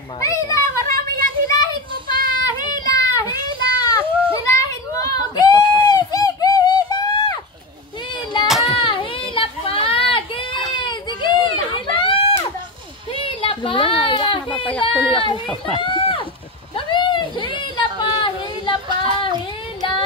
Marites. Hila! Marami yan! Hilahin mo pa! Hila! Hila! Hilahin mo! Sige! Hila! Hila! Hila pa! Sige! Hila! Hila pa! Hila! Hila! Dami! Hila pa! Hila pa! Hila!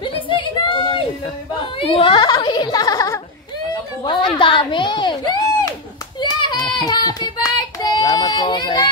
Bilisin, Inoy! Wow, hila! Wow, ang dami! Yay! Happy birthday! Salamat po sa Hila!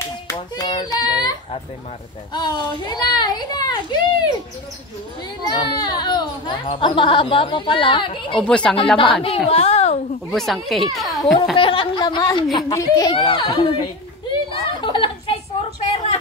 nag-sponsor kay Ate Marites. Oh, hila! Hila! Hila! Oh, ha? Ang mahaba pa pala. Ubos ang laman. Dami, wow! Ubos ang cake. Puro pera ang laman, hindi cake. Wala pa ng cake. Hila! Walang cake, puro pera!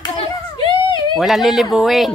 Walang lilibuin.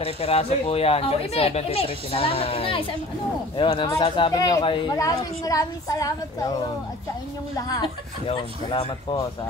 73 piraso po yan. Kasi 73 si Salamat, Inay. nanay. Ano? Ayun, ano masasabi nyo kay... Maraming salamat sa iyo at sa inyong lahat. Ayun, salamat po sa